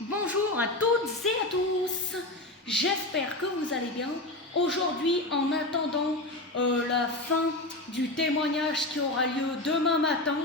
Bonjour à toutes et à tous, j'espère que vous allez bien. Aujourd'hui, en attendant la fin du témoignage qui aura lieu demain matin,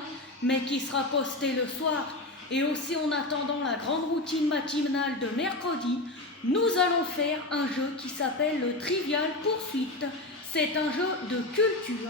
mais qui sera posté le soir, et aussi en attendant la grande routine matinale de mercredi, nous allons faire un jeu qui s'appelle le Trivial Poursuite. C'est un jeu de culture.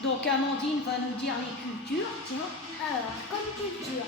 Donc Amandine va nous dire les cultures, tiens. Alors, comme culture,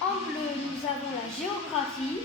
en bleu, nous avons la géographie,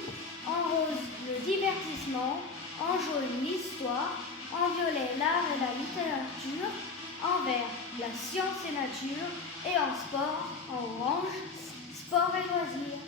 en rose, le divertissement, en jaune, l'histoire, en violet, l'art et la littérature, en vert, la science et nature, et en sport, en orange, sport et loisirs.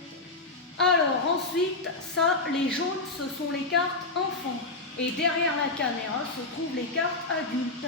Alors ensuite, ça, les jaunes, ce sont les cartes enfants. Et derrière la caméra se trouvent les cartes adultes.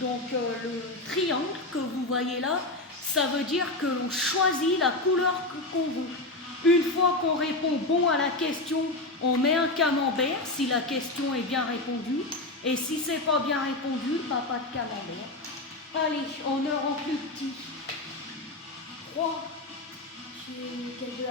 Donc le triangle que vous voyez là, ça veut dire que l'on choisit la couleur qu'on veut. Une fois qu'on répond bon à la question, on met un camembert si la question est bien répondue. Et si c'est pas bien répondu, bah pas de camembert. Allez, honneur en plus petit. 3. Quel bleu?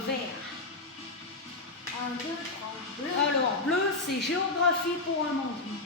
Vert. 1, 2, 3, bleu. Alors, bleu, c'est géographie pour Amandine.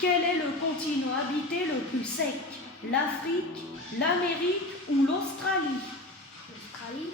Quel est le continent habité le plus sec? L'Afrique, l'Amérique ou l'Australie? L'Australie.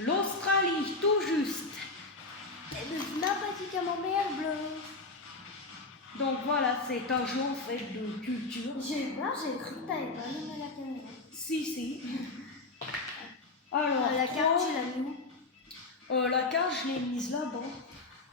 L'Australie, tout juste. Et tu n'as pas dit camembert bleu. Donc voilà, c'est un jeu en fait de culture. J'ai cru que t'avais pas nommé la caméra. Si. Alors, la carte, tu l'as mis où? La carte, je l'ai mise là-bas.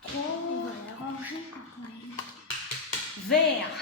3. On va la ranger quand on est. Vert,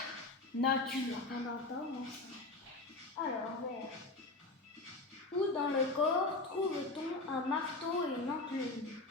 nature. Alors, vert. Où dans le corps trouve-t-on un marteau et une enclume?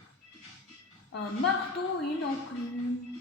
Un marteau et une enclume.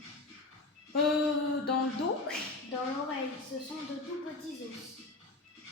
Dans le dos? Dans l'oreille, ce sont de tout petits os.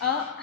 Ah,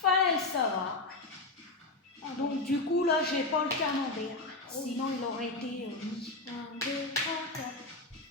fallait savoir. Donc du coup là j'ai pas le camembert, sinon il aurait été mis. 1, 2, 3, 4.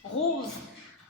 Rose.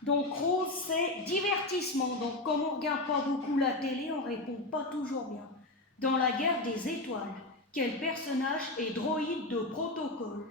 Donc rose c'est divertissement. Donc comme on regarde pas beaucoup la télé, on répond pas toujours bien. Dans la guerre des étoiles, quel personnage est droïde de protocole?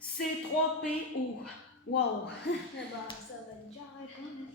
C3PO. Waouh. Ça va déjà répondre.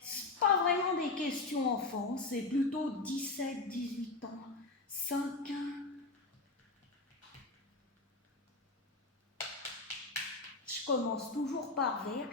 C'est pas vraiment des questions enfants, c'est plutôt 17-18 ans. 5. Je commence toujours par vert.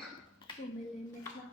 Faut les mettre là.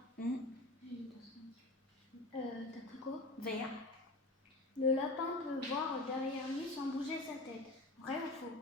T'as pris quoi? Vert. Le lapin peut voir derrière lui sans bouger sa tête. Vrai ou faux?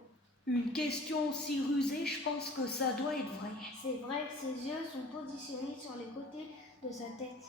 Une question aussi rusée, je pense que ça doit être vrai. C'est vrai, ses yeux sont positionnés sur les côtés de sa tête.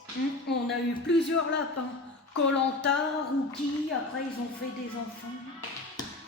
On a eu plusieurs lapins. Koh-Lanta, Rookie, après ils ont fait des enfants.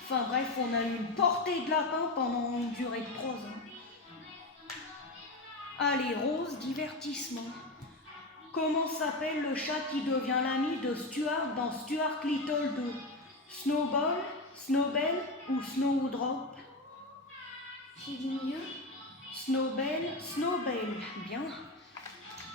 Enfin bref, on a eu une portée de lapins pendant une durée de 3 ans. Allez, rose, divertissement. Comment s'appelle le chat qui devient l'ami de Stuart dans Stuart Little 2? Snowball, Snowbell ou Snowdrop? J'ai du milieu. Snowbell, Snowbell. Bien.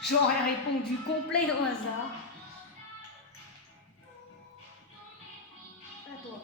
J'aurais répondu complet au hasard. À toi.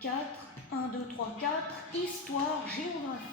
4, 1, 2, 3, 4. Histoire, géographie.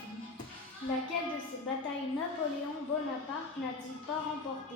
Laquelle de ces batailles Napoléon Bonaparte n'a-t-il pas remporté?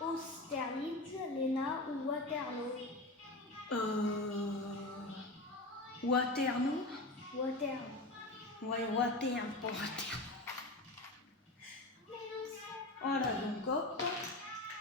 Austerlitz, Léna ou Waterloo? Waterloo? Waterloo. Ouais, Waterloo, pas Waterloo. Voilà, donc hop,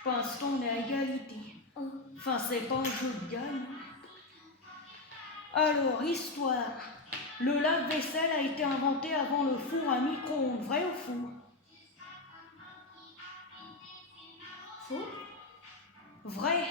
pour l'instant on est à égalité. Enfin, c'est pas un jeu de gagne. Alors, histoire. Le lave-vaisselle a été inventé avant le four à micro-ondes. Vrai ou faux? Faux? Vrai.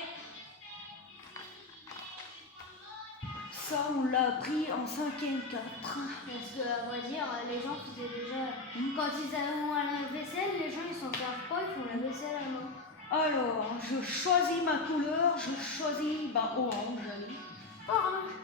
Ça, on l'a appris en 5e 4. Parce que, à vrai dire, les gens faisaient déjà. Quand ils avaient à la vaisselle, les gens ils s'en servent pas, ils font la vaisselle à la main. Alors, je choisis ma couleur, je choisis orange, allez. Orange.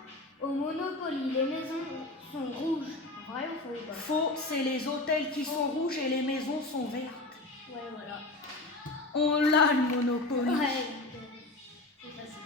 Au Monopoly, les maisons sont rouges. Vrai ou faux? Faux, c'est les hôtels qui sont rouges et les maisons sont vertes. Ouais, voilà. On l'a le Monopoly. Ouais, c'est facile.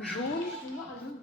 Jaune. Noir, jaune.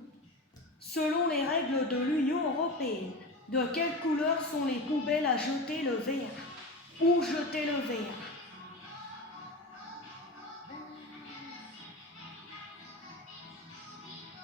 Selon les règles de l'Union européenne, de quelle couleur sont les poubelles à jeter le verre? Où jeter le verre?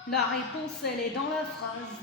La réponse, elle est dans la phrase.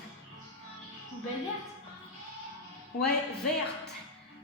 Poubelle verte. Ouais, verte.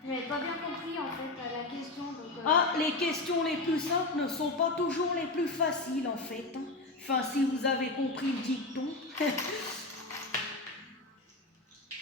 J'avais pas bien compris en fait la question. Donc, Ah, les questions les plus simples ne sont pas toujours les plus faciles en fait. Hein. Enfin, si vous avez compris le dicton.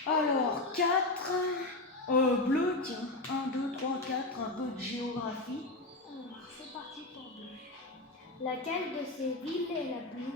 Alors, 4. Bleu, tiens. 1, 2, 3, 4. Un peu de géographie. Alors, c'est parti pour deux. Laquelle de ces villes est la plus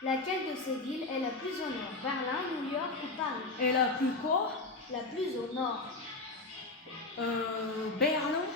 laquelle de ces villes est la plus au nord? Berlin, New York ou Paris? Et la plus quoi? La plus au nord. Berlin.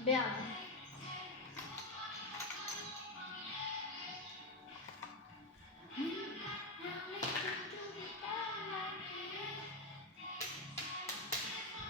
Berlin.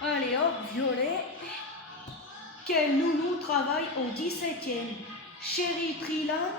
Allez hop, violet. Quel nounou travaille au 17e? Chéri Trilin,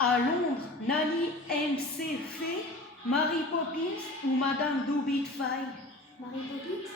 à Londres, Nanny MC Fay, Mary Poppins ou Madame Doubtfire? Marie Poppins?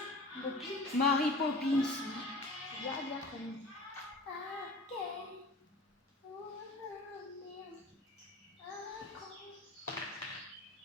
Poppins? Mary Poppins. C'est bien connu.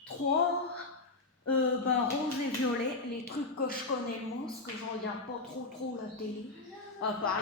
3. Rose et violet, les trucs que je connais le moins, parce que je regarde pas trop la télé, à part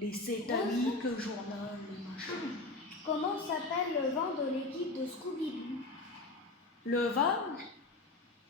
les sataniques, le journal, les machins. Comment s'appelle le vent de l'équipe de Scooby-Doo? Le van,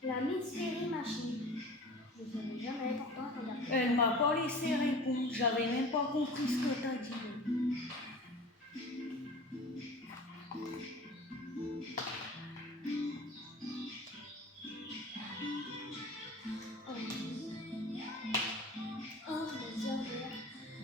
La Mystery Machine. Je ne savais jamais, pourtant regarde. elle m'a pas laissé répondre, j'avais même pas compris ce que t'as dit.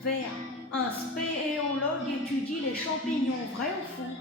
Vert. Un spéléologue étudie les champignons, vrai ou faux?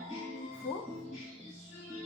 Faux.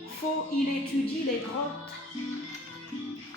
Faux, il étudie les grottes.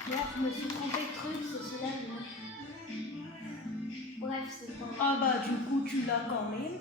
Là, je me suis trompée de truc, c'est cela, non? Bref, c'est pas. Ah bah du coup tu l'as quand même.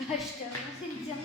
Je t'ai avancé le tien.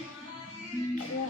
3.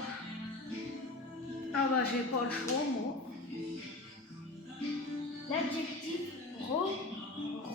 Ah bah j'ai pas le choix moi. L'adjectif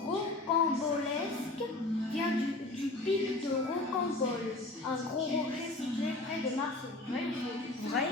rocambolesque vient du pic de Rocambole, un gros rocher situé près de Marseille. Vrai ou faux? Vrai?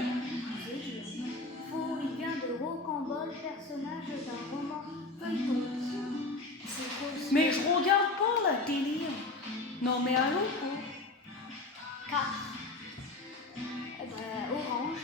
C'est sûr. Faux, il vient de Rocambole, personnage d'un roman feuilleton. C'est faux. Mais je regarde pas la télé. Non mais allons quoi. 4. Orange.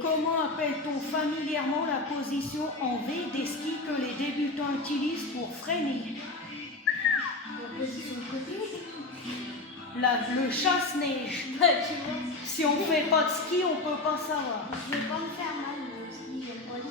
Comment appelle-t-on familièrement la position en V des skis que les débutants utilisent pour freiner? La position de côté. Le chasse-neige. Tu vois, Si on fait pas de ski, on peut pas savoir. je vais pas me faire mal, mais aussi, j'aime pas le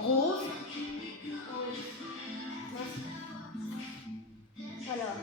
Rose. Alors,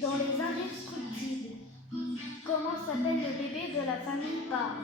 dans les indestructibles, comment s'appelle le bébé de la famille Barr?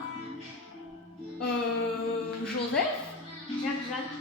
Joseph. Jacques.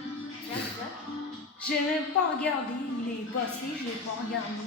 J'ai même pas regardé. Il est passé, je l'ai pas regardé.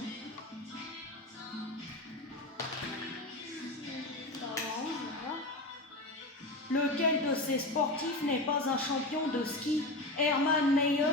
Lequel de ces sportifs n'est pas un champion de ski? Hermann Maier,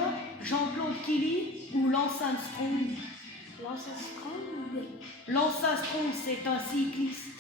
Jean-Claude Killy ou Lance Armstrong? Lance Armstrong. Lance Armstrong, c'est un cycliste.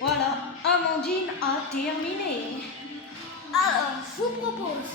Voilà, Amandine a terminé. Alors, je vous propose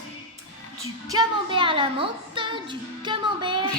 du camembert à la menthe, du camembert.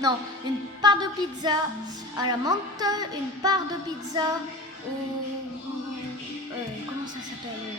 Non, une part de pizza à la menthe, une part de pizza comment ça s'appelle?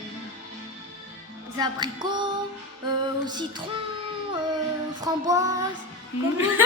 Des abricots, au citron, framboise. Comme vous voulez.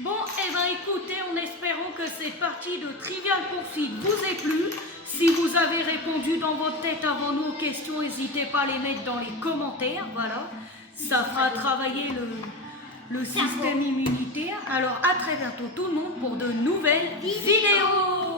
Bon, eh ben écoutez, en espérant que cette partie de Trivial Poursuite vous ait plu. Si vous avez répondu dans votre tête avant nous aux questions, n'hésitez pas à les mettre dans les commentaires, voilà. Ça fera travailler le système immunitaire. Alors à très bientôt tout le monde pour de nouvelles vidéos.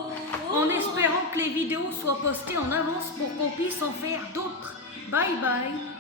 les vidéos soient postées en avance pour qu'on puisse en faire d'autres. Bye bye.